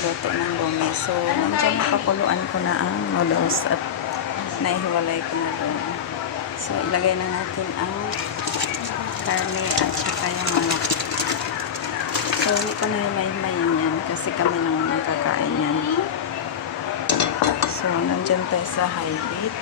magluluto ng lumi. So, nandiyan napakuluan ko na ang noodles at naihiwalay ko na doon. So, ilagay na natin ang karne at saka yung manok. So, hindi ko na himay-himayin yan kasi kami lang kakain yan. So, nandiyan tayo sa high heat.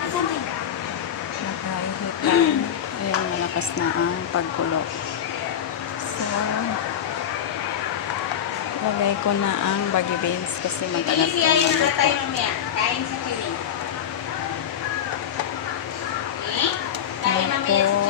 Nakahihitan. Ayan, malakas na ang pagkulo. So, lagay ko na ang baggy beans kasi matagal ko maluto. Tapos,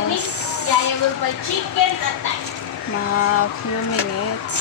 mga few minutes,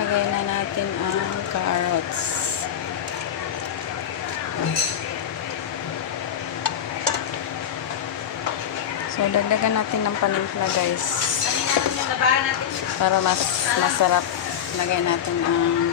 lagay na natin ang carrots. So, dagdagan natin ng panimpla, guys. Para mas masarap. Lagay natin ang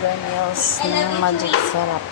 granules ng magic sarap.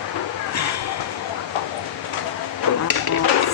Tapos,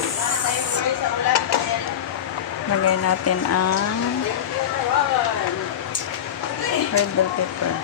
lagay natin ang red bell pepper.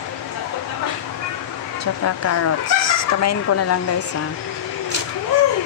Tsaka carrots. Kamain ko na lang, guys, ha.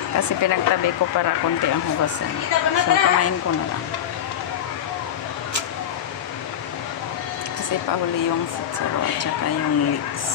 Kasi pinagtabi ko para konti ang hugasan. So, kamain ko na lang. Kasi pahuli yung sitsaro at saka yung leeks.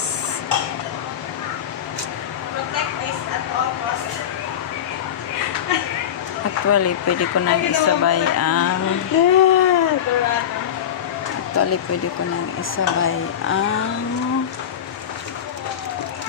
Actually, pwede ko nang isabay ang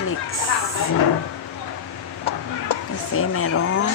leeks. Kasi merong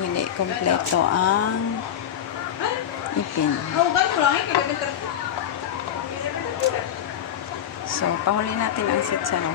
hindi kompleto ang ipin. So, pahuli natin ang sitsaro.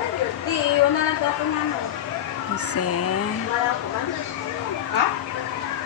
Kasi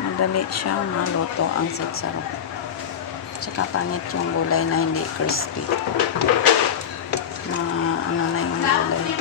madali siyang maluto ang sitsaro. Tsaka pangit yung gulay na hindi crispy. Ano na yung gulay.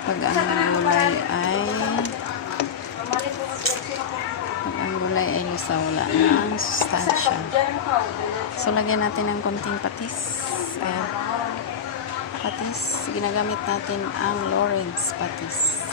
Pag ang gulay ay lusaw, wala ng sustansya. So, lagyan natin ng konting patis. Ayan. Patis. Ginagamit natin ang Lawrence patis.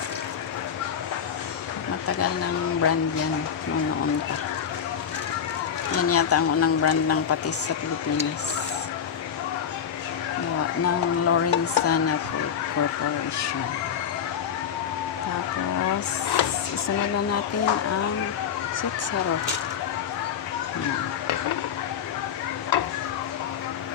Matagal ng brand yan noon pa. Yan yata ang unang brand ng patis sa Pilipinas. Gawa ng Lawrence Food Corporation. Tapos, isunod na natin ang sitsaro.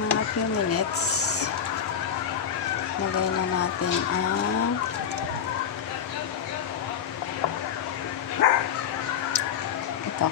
Mga few minutes, lagay na natin ang ito,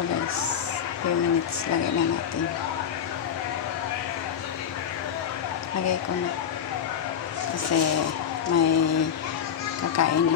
guys, few minutes, lagay na natin. Lagay ko na kasi may kakain.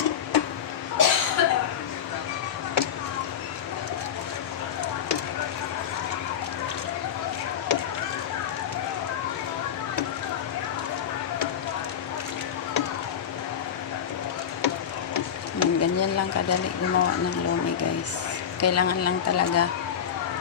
Ganyan lang kadali gumawa ng lumi, guys. Kailangan lang talaga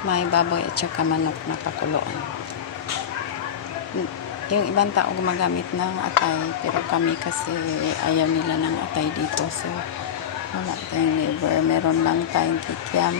may baboy at saka manok na pakuluan. Yung ibang tao gumagamit ng atay, pero kami kasi ayaw nila ng atay dito. So, wala tayong liver. Meron lang tayong kikiam,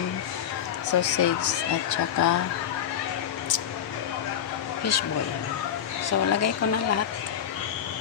sausage, at saka fishball. So, lagay ko na lahat.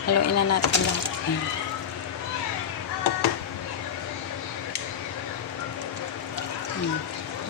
Haluin na natin lahat.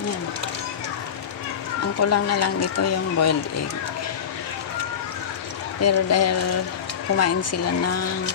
Yan. Ang kulang na lang dito yung boiled egg. Pero dahil kumain sila ng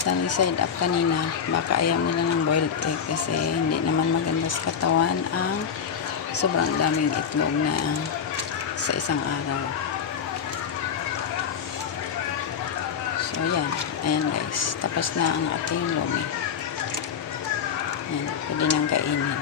sunny side up kanina, baka ayaw nila ng boiled egg kasi hindi naman maganda sa katawan ang sobrang daming itlog na sa isang araw. So, yan. Ayan, guys. Tapos na ang ating lumi. Yan. Pwede nang kainin.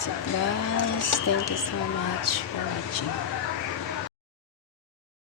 That's it, guys. Thank you so much for watching.